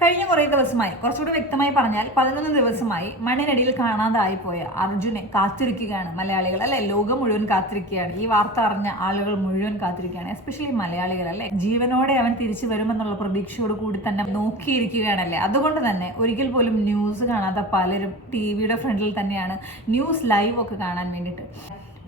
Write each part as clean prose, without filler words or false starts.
കഴിഞ്ഞ കുറേ ദിവസമായി, കുറച്ചുകൂടി വ്യക്തമായി പറഞ്ഞാൽ 11 ദിവസമായി മണ്ണിനടിയിൽ കാണാതായി പോയ അർജുനെ കാത്തിരിക്കുകയാണ് മലയാളികൾ, അല്ലെ? ലോകം മുഴുവൻ കാത്തിരിക്കുകയാണ്. ഈ വാർത്ത അറിഞ്ഞ ആളുകൾ മുഴുവൻ കാത്തിരിക്കുകയാണ്, എസ്പെഷ്യലി മലയാളികൾ, അല്ലെ? ജീവനോടെ അവൻ തിരിച്ചു വരുമെന്നുള്ള പ്രതീക്ഷയോട് കൂടി തന്നെ നോക്കിയിരിക്കുകയാണല്ലേ. അതുകൊണ്ട് തന്നെ ഒരിക്കൽ പോലും ന്യൂസ് കാണാത്ത പലരും ടിവിയുടെ ഫ്രണ്ടിൽ തന്നെയാണ് ന്യൂസ് ലൈവ് ഒക്കെ കാണാൻ വേണ്ടിയിട്ട്.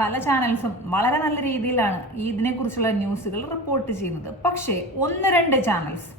പല ചാനൽസും വളരെ നല്ല രീതിയിലാണ് ഇതിനെക്കുറിച്ചുള്ള ന്യൂസുകൾ റിപ്പോർട്ട് ചെയ്യുന്നത്. പക്ഷേ 1-2 ചാനൽസ്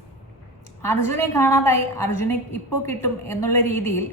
അർജുനെ കാണാതായി, അർജുനെ ഇപ്പോൾ കിട്ടും എന്നുള്ള രീതിയിൽ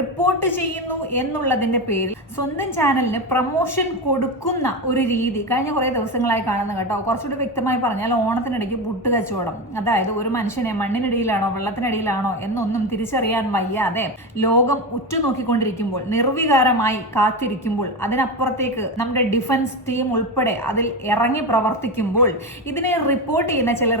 റിപ്പോർട്ട് ചെയ്യുന്നു എന്നുള്ളതിൻ്റെ പേരിൽ സ്വന്തം ചാനലിന് പ്രൊമോഷൻ കൊടുക്കുന്ന ഒരു രീതി കഴിഞ്ഞ കുറേ ദിവസങ്ങളായി കാണുന്നു കേട്ടോ. കുറച്ചുകൂടി വ്യക്തമായി പറഞ്ഞാൽ ഓണത്തിനിടയ്ക്ക് പുട്ട് കച്ചവടം, അതായത് ഒരു മനുഷ്യനെ മണ്ണിനടിയിലാണോ വെള്ളത്തിനടിയിലാണോ എന്നൊന്നും തിരിച്ചറിയാൻ വയ്യാതെ ലോകം ഉറ്റുനോക്കിക്കൊണ്ടിരിക്കുമ്പോൾ, നിർവികാരമായി കാത്തിരിക്കുമ്പോൾ, അതിനപ്പുറത്തേക്ക് നമ്മുടെ ഡിഫൻസ് ടീം ഉൾപ്പെടെ അതിൽ ഇറങ്ങി പ്രവർത്തിക്കുമ്പോൾ ഇതിനെ റിപ്പോർട്ട് ചെയ്യുന്ന ചില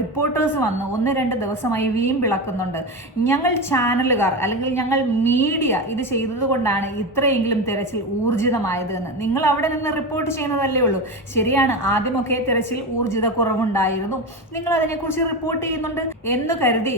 റിപ്പോർട്ടേഴ്സ് വന്ന് 1-2 ദിവസമായി വീമ്പിളക്കുന്നുണ്ട്. ഞങ്ങൾ ചാനലുകാർ അല്ലെങ്കിൽ ഞങ്ങൾ മീഡിയ ഇത് ചെയ്തതുകൊണ്ടാണ് ഇത്രയെങ്കിലും തിരച്ചിൽ ഊർജിതമായത് എന്ന്. നിങ്ങൾ അവിടെ നിന്ന് റിപ്പോർട്ട് ചെയ്യുന്നതല്ലേ ഉള്ളൂ. ശരിയാണ്, ആദ്യമൊക്കെ തിരച്ചിൽ ഊർജിത കുറവുണ്ടായിരുന്നു, നിങ്ങൾ അതിനെക്കുറിച്ച് റിപ്പോർട്ട് ചെയ്യുന്നുണ്ട് എന്ന് കരുതി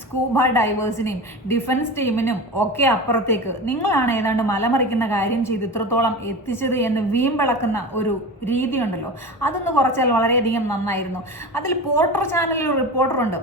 സ്കൂബ ഡൈവേഴ്സിനെയും ഡിഫൻസ് ടീമിനും ഒക്കെ അപ്പുറത്തേക്ക് നിങ്ങളാണ് ഏതാണ്ട് മലമറിക്കുന്ന കാര്യം ചെയ്ത് ഇത്രത്തോളം എത്തിച്ചത് എന്ന് വീമ്പിളക്കുന്ന ഒരു രീതി ഉണ്ടല്ലോ, അതൊന്ന് കുറച്ചാൽ വളരെയധികം നന്നായിരുന്നു. അതിൽ പോർട്ടർ ചാനലിൽ റിപ്പോർട്ടറുണ്ട്.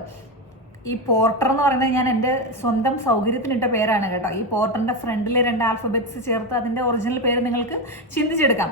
ഈ പോർട്ടർ എന്ന് പറയുന്നത് ഞാൻ എൻ്റെ സ്വന്തം സൗകര്യത്തിനിട്ട പേരാണ് കേട്ടോ. ഈ പോർട്ടറിൻ്റെ ഫ്രണ്ടിലെ 2 ആൽഫബറ്റ്സ് ചേർത്ത് അതിൻ്റെ ഒറിജിനൽ പേര് നിങ്ങൾക്ക് ചിന്തിച്ചെടുക്കാം.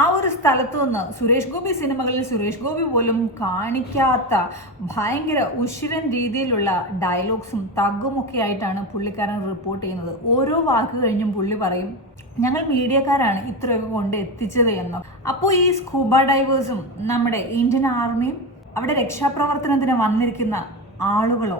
ആ ഒരു സ്ഥലത്ത് നിന്ന് സുരേഷ് ഗോപി സിനിമകളിൽ സുരേഷ് ഗോപി പോലും കാണിക്കാത്ത ഭയങ്കര ഉശിരൻ രീതിയിലുള്ള ഡയലോഗ്സും തഗ്ഗുമൊക്കെ ആയിട്ടാണ് പുള്ളിക്കാരൻ റിപ്പോർട്ട് ചെയ്യുന്നത്. ഓരോ വാക്ക് കഴിഞ്ഞും പുള്ളി പറയും, ഞങ്ങൾ മീഡിയക്കാരാണ് ഇത്രയൊക്കെ കൊണ്ട് എത്തിച്ചത് എന്നോ. അപ്പോൾ ഈ സ്കൂബ ഡൈവേഴ്സും നമ്മുടെ ഇന്ത്യൻ ആർമിയും അവിടെ രക്ഷാപ്രവർത്തനത്തിന് വന്നിരിക്കുന്ന ആളുകളോ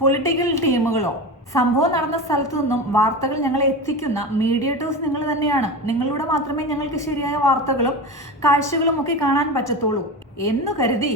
പൊളിറ്റിക്കൽ ടീമുകളോ സംഭവം നടന്ന സ്ഥലത്തു നിന്നും വാർത്തകൾ ഞങ്ങളെ എത്തിക്കുന്ന മീഡിയേറ്റേഴ്സ് നിങ്ങൾ തന്നെയാണ്. നിങ്ങളിലൂടെ മാത്രമേ ഞങ്ങൾക്ക് ശരിയായ വാർത്തകളും കാഴ്ചകളും ഒക്കെ കാണാൻ പറ്റത്തുള്ളൂ എന്ന് കരുതി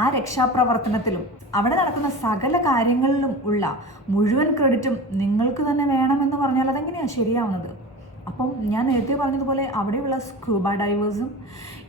ആ രക്ഷാപ്രവർത്തനത്തിലും അവിടെ നടക്കുന്ന സകല കാര്യങ്ങളിലും ഉള്ള മുഴുവൻ ക്രെഡിറ്റും നിങ്ങൾക്ക് തന്നെ വേണമെന്ന് പറഞ്ഞാൽ അതെങ്ങനെയാണ് ശരിയാവുന്നത്? അപ്പം ഞാൻ നേരത്തെ പറഞ്ഞതുപോലെ അവിടെയുള്ള സ്കൂബ ഡൈവേഴ്സും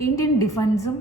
ഇന്ത്യൻ ഡിഫൻസും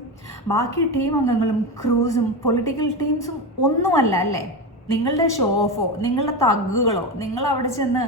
ബാക്കി ടീം അംഗങ്ങളും ക്രൂസും പൊളിറ്റിക്കൽ ടീംസും ഒന്നുമല്ല, അല്ലേ? നിങ്ങളുടെ ഷോ ഓഫോ നിങ്ങളുടെ തഗ്ഗുകളോ നിങ്ങൾ അവിടെ ചെന്ന്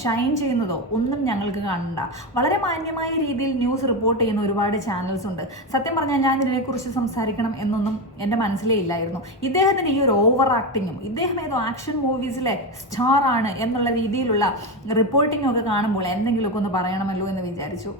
ഷൈൻ ചെയ്യുന്നതോ ഒന്നും ഞങ്ങൾക്ക് കാണണ്ട. വളരെ മാന്യമായ രീതിയിൽ ന്യൂസ് റിപ്പോർട്ട് ചെയ്യുന്ന ഒരുപാട് ചാനൽസ് ഉണ്ട്. സത്യം പറഞ്ഞാൽ ഞാൻ ഇതിനെക്കുറിച്ച് സംസാരിക്കണം എന്നൊന്നും എൻ്റെ മനസ്സിലേ ഇല്ലായിരുന്നു. ഇദ്ദേഹത്തിൻ്റെ ഈ ഒരു ഓവർ ആക്ടിങ്ങും ഇദ്ദേഹം ഏതോ ആക്ഷൻ മൂവീസിലെ സ്റ്റാർ ആണ് എന്നുള്ള രീതിയിലുള്ള റിപ്പോർട്ടിങ്ങും ഒക്കെ കാണുമ്പോൾ എന്തെങ്കിലുമൊക്കെ ഒന്ന് പറയണമല്ലോ എന്ന് വിചാരിച്ചു.